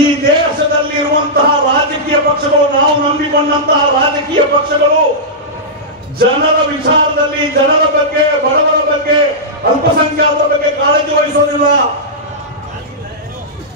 ಈ ದೇಶದಲ್ಲಿರುವಂತಹ ರಾಜಕೀಯ ಪಕ್ಷಗಳು, ನಾವು ನಂಬಿಕೊಂಡಂತಹ ರಾಜಕೀಯ ಪಕ್ಷಗಳು ಜನರ ವಿಚಾರದಲ್ಲಿ, ಜನರ ಬಗ್ಗೆ, ಬಡವರ ಬಗ್ಗೆ, ಅಲ್ಪಸಂಖ್ಯಾತರ ಬಗ್ಗೆ ಕಾಳಜಿ ವಹಿಸೋದಿಲ್ಲ.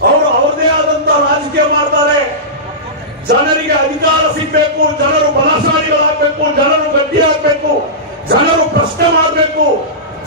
ಅವರು ಅವರದೇ ಆದಂತಹ ರಾಜಕೀಯ ಮಾಡ್ತಾರೆ. ಜನರಿಗೆ ಅಧಿಕಾರ ಸಿಗಬೇಕು, ಜನರು ಬಲಶಾಲಿಗಳಾಗಬೇಕು, ಜನರು ಗಟ್ಟಿಯಾಗಬೇಕು, ಜನರು ಪ್ರಶ್ನೆ ಮಾಡಬೇಕು,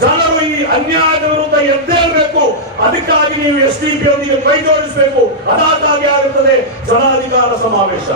ಜನರು ಈ ಅನ್ಯಾಯದ ವಿರುದ್ಧ ಎದ್ದೇಳಬೇಕು. ಅದಕ್ಕಾಗಿ ನೀವು SDP ಯೊಂದಿಗೆ ಕೈ ಜೋಡಿಸಬೇಕು. ಅದಕ್ಕಾಗಿ ಆಗುತ್ತದೆ ಜನಾಧಿಕಾರ ಸಮಾವೇಶ.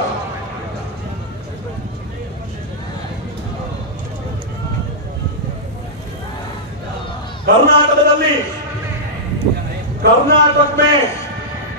कर्नाटक में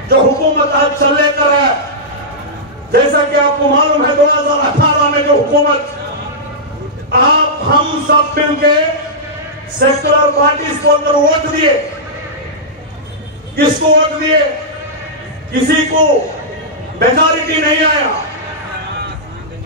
जो हुकूमत आज चल लेकर है, जैसा कि आपको मालूम है 2018 में जो हुकूमत आप हम सब मिलके सेक्युलर पार्टीज को अंदर वोट दिए, किसको वोट दिए? किसी को मेजॉरिटी नहीं आया,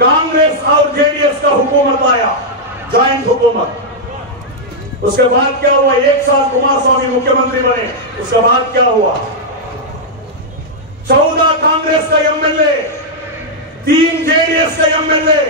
कांग्रेस और JDS का हुकूमत आया, ज्वाइंट हुकूमत। उसके बाद क्या हुआ? 1 साल कुमारस्वामी मुख्यमंत्री बने। उसके बाद क्या हुआ? 14 कांग्रेस का MLA, 3 JDS का MLA,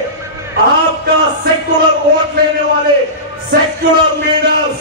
आपका सेक्युलर वोट लेने वाले सेक्युलर लीडर्स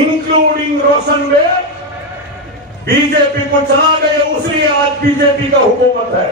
इंक्लूडिंग रोशन बेग बीजेपी को चला गए। उसलिए आज बीजेपी का हुकूमत है।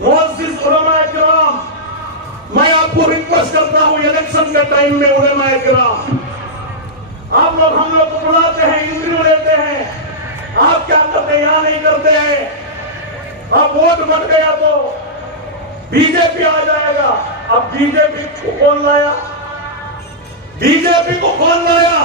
मोअज़्ज़िज़ उलमाए किराम, मैं आपको रिक्वेस्ट करता हूं, इलेक्शन के टाइम में उलमाए किराम, आप लोग हम लोग को बुलाते हैं, इंटरव्यू लेते हैं, आप क्या करते हैं? यहां नहीं करते हैं। अब वोट बट गया तो बीजेपी आ जाएगा। अब बीजेपी को कौन लाया? बीजेपी को कौन लाया?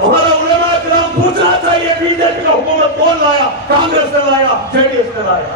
हमारा उलमाए किराम पूछना चाहिए, बीजेपी का हुकूमत कौन लाया? कांग्रेस ने लाया, JDS ने लाया,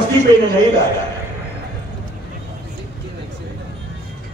SDP ने नहीं लाया।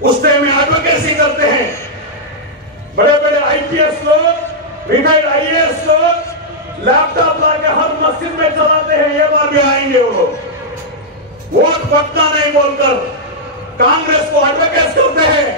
उस टाइम में एडवोकेसी करते हैं बड़े बड़े IPS लोग, रिटायर्ड IAS लोग, लैपटॉप लाके हर मस्जिद में चलाते हैं। ये बार भी आएंगे वो लोग, वोट बटना नहीं बोलकर कांग्रेस को एडवोकेट करते हैं।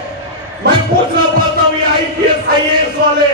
मैं पूछना चाहता हूं, ये IPS IAS वाले,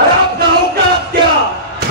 अरे आपका औकात क्या?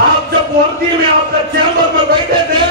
आप जब वर्दी में आपका चैम्बर में बैठे थे,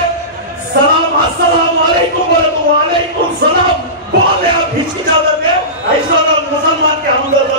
सलाम अस्सलाम वालेकुम बोले तो वालेकुम सलाम बोले, आप हिचकिचाते थे। ऐसा लोग मुसलमान के हमदर्द।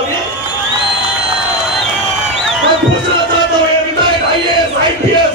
मैं पूछना चाहता हूं, ये रिटायर्ड IAS IPS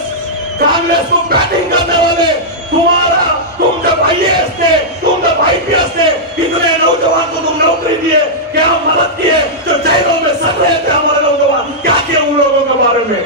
कांग्रेस को बैटिंग करने वाले, तुम जब IAS थे, तुम जब IPS थे, कितने नौजवान को तुम नौकरी दिए, क्या मदद किए? जो जेलों में सड़ रहे थे हमारे नौजवान, क्या किए उन लोगों के बारे में?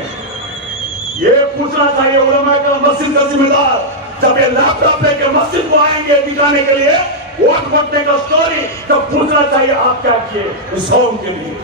ये पूछना चाहिए उलमा का, मस्जिद का जिम्मेदार। जब ये लैपटॉप लेके मस्जिद को आएंगे दिखाने के लिए वोट बटने का स्टोरी, तब पूछना चाहिए आप क्या किए इस कौम के लिए।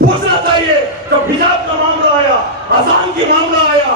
पूछना चाहिए जब हिजाब का मामला आया, अजान की मामला आया,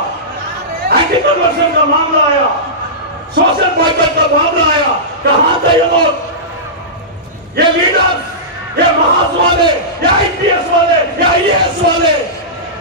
एंटी कन्वर्शन का मामला आया, सोशल बॉयकॉट का मामला आया, कहां थे ये लोग? ये लीडर्स, ये महाज वाले, ये IPS वाले, ये IAS वाले,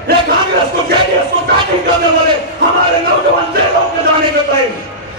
ये कांग्रेस को JDS को बैटिंग करने वाले, हमारे नौजवान जेलों में जाने का टाइम,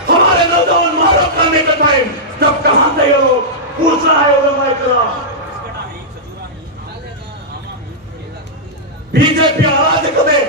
हमारे नौजवान मारो खाने का टाइम, जब कहां थे ये लोग? पूछना है उलमाए किराम। बीजेपी अराजकತೆ,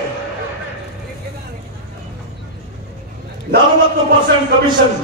40% ಕಮಿಷನ್.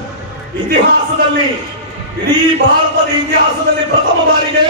ಇತಿಹಾಸದಲ್ಲಿ, ಇಡೀ ಭಾರತದ ಇತಿಹಾಸದಲ್ಲಿ ಪ್ರಥಮ ಬಾರಿಗೆ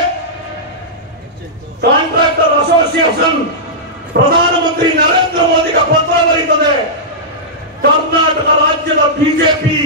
ಕಾಂಟ್ರಾಕ್ಟರ್ ಅಸೋಸಿಯೇಷನ್ ಪ್ರಧಾನಮಂತ್ರಿ ನರೇಂದ್ರ ಮೋದಿಗೆ ಪತ್ರ ಬರೀತದೆ. ಕರ್ನಾಟಕ ರಾಜ್ಯದ ಬಿಜೆಪಿ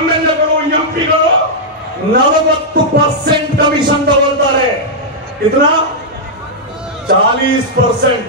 MLAಗಳು, MP ಗಳು 40% ಕಮಿಷನ್ ತಗೊಳ್ತಾರೆ. इतना 40%।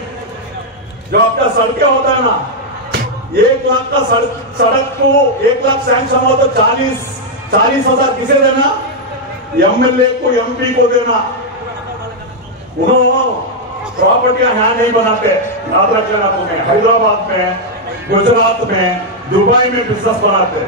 जो आपका सड़कें होता है ना, 1 लाख का सड़क को 1 लाख सैंक्शन हो तो 40,000 किसे देना? MLA को, MP को देना। उन्होंने प्रॉपर्टियां यहाँ नहीं बनाते, याद रख लेना तुम्हें। हैदराबाद में, गुजरात में, दुबई में बिजनेस बनाते।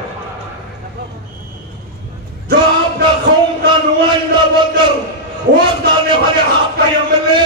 जो आपका कौम का नुमाइंदा बनकर वोट डालने वाले आपका एमएलए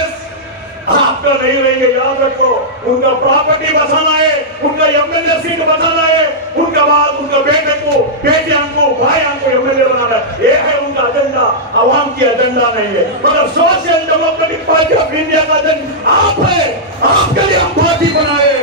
आपका नहीं रहेंगे, याद रखो। उनका प्रॉपर्टी बचाना है, उनका एमएलए सीट बचाना है, उनका बाद उनका बेटे को, बेटियां को, भाइयों को एमएलए बनाना है। ये है उनका एजेंडा, आवाम की एजेंडा नहीं है। मगर social democratic party of India का एजेंडा आप है, आपके लिए हम पार्टी बनाए।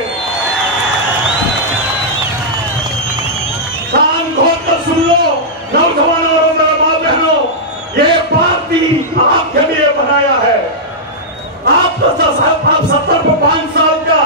कान खोल कर सुन लो नौजवानों और मेरे माँ बहनों, ये पार्टी आपके लिए बनाया है। आप तो आप 70-5 साल का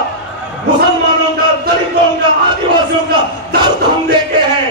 मुसलमानों का, दलितों का, आदिवासियों का दर्द हम देखे हैं,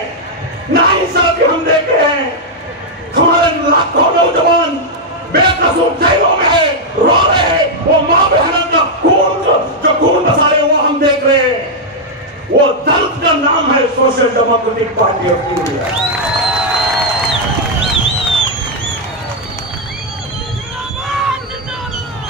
नाइंसाफी हम देखे हैं। हमारे लाखों नौजवान बेकसूर जेलों में है, रो रहे हैं। वो माँ बहनों का खून जो खून बसा रहे वो हम देख रहे हैं। वो दर्द का नाम है social democratic party of India.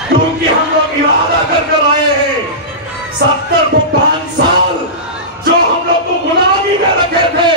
क्योंकि हम लोग इरादा करके आए हैं 70-5 साल जो हम लोग को गुलामी में रखे थे,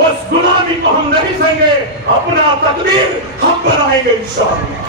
उस गुलामी को हम नहीं सहेंगे। अपना तकदीर हम बनाएंगे इंशाअल्लाह।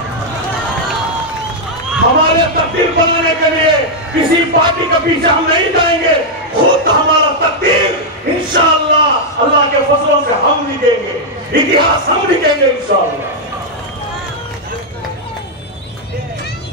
हमारे तकदीर बनाने के लिए किसी पार्टी के पीछे हम नहीं जाएंगे, खुद हमारा तकदीर इंशाअल्लाह अल्लाह के फजलों से हम लिखेंगे, इतिहास हम लिखेंगे इंशाअल्लाह।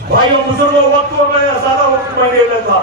भाइयों बुजुर्गों, वक्त हो गया, सारा वक्त मैं नहीं लेता।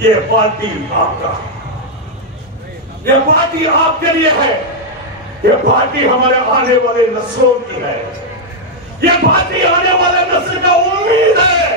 ये पार्टी आपका, ये पार्टी आपके लिए है, ये पार्टी हमारे आने वाले नस्लों की है, ये पार्टी आने वाले नस्ल का उम्मीद है,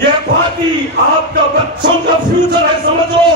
ये पार्टी आपका बच्चों का फ्यूचर है। समझ लो,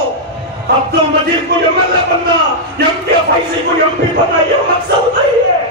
अब्दुल मजीद को एमएलए बनना, एमटीएफआईसी को एमपी बनना ये मकसद नहीं है।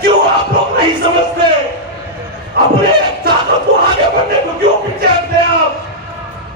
क्यों आप लोग नहीं समझते? अपने ताकत को आगे बढ़ने को क्यों पीछे हटते हैं आप?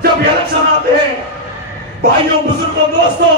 जब इलेक्शन आते हैं भाइयों, बुजुर्गों, दोस्तों,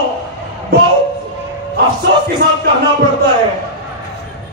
बहुत अफसोस के साथ कहना पड़ता है,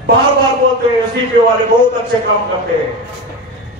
बार बार बोलते हैं एसडीपी वाले बहुत अच्छे काम करते हैं,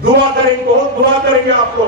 दुआ करेंगे, बहुत दुआ करेंगे आपको,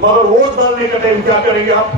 मगर वोट डालने का टाइम क्या करेंगे आप?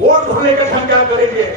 वोट डालने का टाइम क्या करेंगे?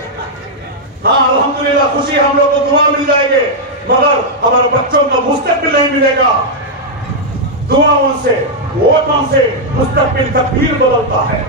हाँ, अल्हम्दुलिल्लाह खुशी हम लोग को दुआ मिल जाएंगे, मगर हमारे बच्चों का मुस्तकबिल नहीं मिलेगा। दुआओं से, वोटों से मुस्तकबिल तकदीर बदलता है।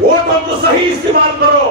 वोटों को सही इस्तेमाल करो,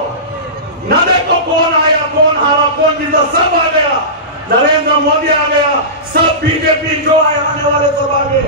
न देखो कौन आया, कौन हारा, कौन जीता, सब आ गया। नरेंद्र मोदी आ गया, सब बीजेपी जो आए आने वाले सब आ गए।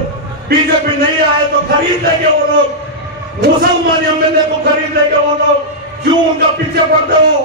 बीजेपी नहीं आए तो खरीद लेंगे वो लोग, मुसलमान एमएलए को खरीद लेंगे वो लोग। क्यों उनका पीछे पड़ते हो?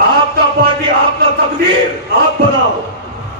आपका पार्टी, आपका तकदीर आप बनाओ,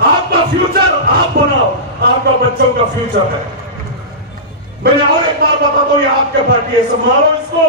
आपका फ्यूचर आप बनाओ, आपका बच्चों का फ्यूचर है। मैंने और एक बार बता दो, ये आपके पार्टी है, संभालो इसको।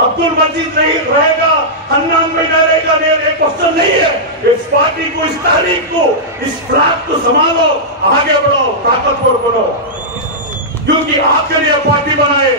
अब्दुल मजीद नहीं रहेगा, हन्नान में नहीं रहेगा, एक क्वेश्चन नहीं है। इस पार्टी को, इस तारीख को, इस फ्लैग को संभालो, आगे बढ़ाओ, ताकतवर बनो, क्योंकि आपके लिए पार्टी बनाए,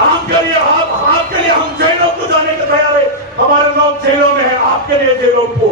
आपके लिए हम जेलों को जाने को तैयार है। हमारे लोग जेलों में है, आपके लिए जेलों को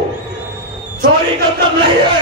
चोरी कर नहीं है,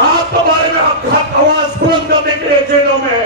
आपके बारे में हक आवाज बुलंद करने के लिए जेलों में है,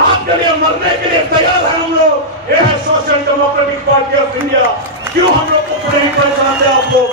आपके लिए मरने के लिए तैयार है हम लोग। यह है social democratic party of India. क्यों हम लोग को नहीं पहचानते आप लोग?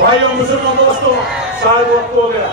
भाइयों, बुजुर्गों, दोस्तों, शायद वक्त हो गया।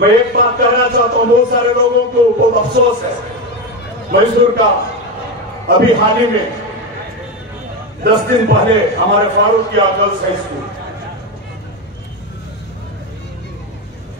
मैं एक बात कहना चाहता हूं, बहुत सारे लोगों को बहुत अफसोस है। मैसूर का अभी हाल ही में 10 दिन पहले हमारे फारूकिया गर्ल्स हाई स्कूल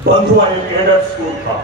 बंद हुआ। एक एडेड स्कूल था,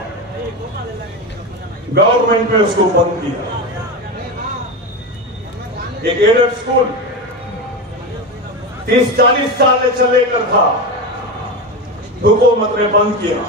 गवर्नमेंट ने उसको बंद किया। एक एडेड स्कूल 30-40 साल से चलेकर था, हुकूमत ने बंद किया।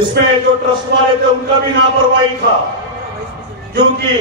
इसमें जो ट्रस्ट वाले थे उनका भी लापरवाही था, क्योंकि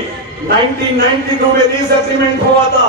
1992 में लीज एग्रीमेंट हुआ था।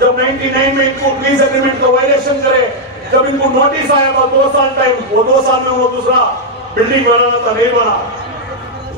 जब 99 में इनको लीज एग्रीमेंट का वायलेशन करे, जब इनको नोटिस आया था 2 साल टाइम, वो 2 साल में वो दूसरा बिल्डिंग बनाना था, नहीं बना।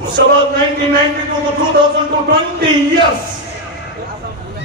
उसके बाद 1992 to 2020 ईयर्स,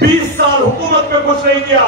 20 साल हुकूमत में कुछ नहीं किया।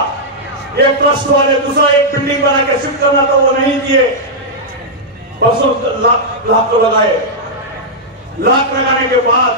एक ट्रस्ट वाले दूसरा एक बिल्डिंग बना के शिफ्ट करना था, वो नहीं किए। परसों लाख लगाए, लाख लगाने के बाद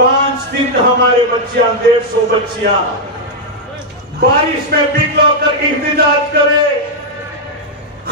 5 दिन हमारे बच्चियां 150 बच्चियां बारिश में भीग कर इंतजार करे।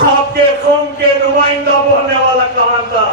आपके कौम के नुमाइंदा बोलने वाला कहां था?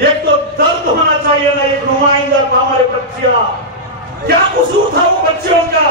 एक तो दर्द होना चाहिए ना, एक नुमाइंदा हमारे बच्चियां, क्या कसूर था वो बच्चियों का?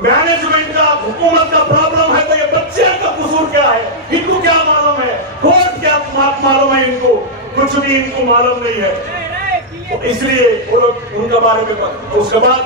मैनेजमेंट का, हुकूमत का प्रॉब्लम है तो ये बच्चे का कसूर क्या है? इनको क्या मालूम है? कोर्ट क्या मालूम है इनको? कुछ भी इनको मालूम नहीं है। तो इसलिए वो लोग उनके बारे में तो उसके बाद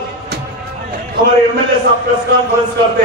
हमारे एमएलए साहब प्रेस कॉन्फ्रेंस करते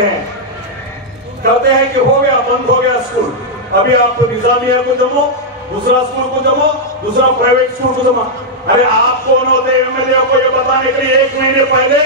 हैं कि हो गया, बंद हो गया स्कूल, अभी आप निजामिया को जमो, दूसरा स्कूल को जमो, दूसरा प्राइवेट स्कूल को जमा। अरे आप कौन होते एमएलए को ये बताने के लिए? 1 महीने पहले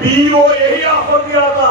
बीओ यही ऑफर दिया था,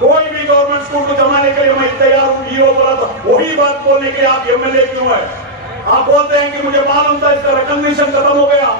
कोई भी गवर्नमेंट स्कूल को जमाने के लिए मैं तैयार हूं, बीओ बोला था। वही बात बोलने के लिए आप एमएलए क्यों है? आप बोलते हैं कि मुझे मालूम था, इसका रिकॉग्निशन खत्म हो गया।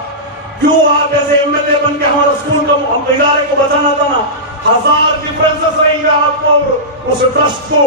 क्यों आप ऐसे एमएलए बन के हमारा स्कूल को, इदारे को बचाना था ना? 1000 डिफरेंसेस रहेंगे आपको और उस ट्रस्ट को।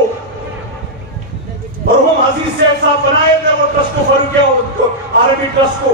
और हम अजीज शेख साहब बनाए थे वो ट्रस्ट को, फरूक आर्मी ट्रस्ट को।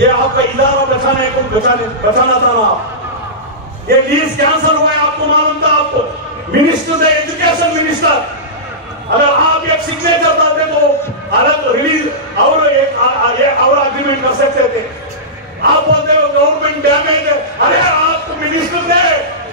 ये आपका इदारा बचाना था ना। ये लीज कैंसिल हुआ है, आपको मालूम था? आप मिनिस्टर थे, एजुकेशन मिनिस्टर, अगर आप एक सिग्नेचर करते तो अलग रिलीज और अग्रीमेंट कर सकते थे। आप बोलते हो गवर्नमेंट डैमेज है। अरे आप मिनिस्टर थे,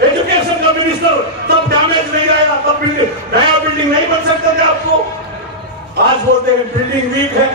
एजुकेशन का मिनिस्टर, तब डैमेज नहीं आया, तब नया बिल्डिंग नहीं बन सकते थे आपको। आज बोलते हैं बिल्डिंग वीक है,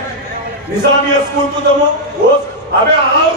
निजामिया स्कूल को जमो। वो अबे आप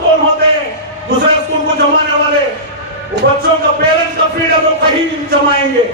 कौन होते हैं दूसरे स्कूल को जमाने वाले? वो बच्चों का, पेरेंट्स का फ्रीडम वो कहीं नहीं जमाएंगे।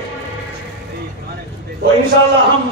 तो इंशाल्लाह हम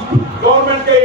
गवर्नमेंट के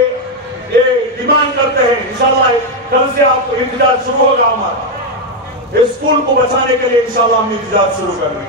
ये डिमांड करते हैं, इंशाल्लाह कल से आपको इंतजार शुरू होगा हमारा। इस स्कूल को बचाने के लिए इंशाल्लाह हम इंतजार शुरू करेंगे।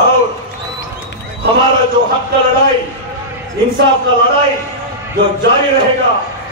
और हमारा जो हक का लड़ाई, इंसाफ का लड़ाई जो जारी रहेगा,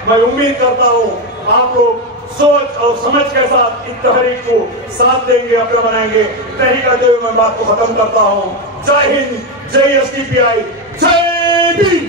मैं उम्मीद करता हूं आप लोग सोच और समझ के साथ इस तहरीक को साथ देंगे, अपना बनाएंगे। तहरीक करते हुए मैं बात को खत्म करता हूं। जय हिंद, जय एसडीपीआई, जय भीम।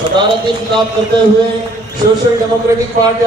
सदारती खिताब करते हुए सोशल डेमोक्रेटिक पार्टी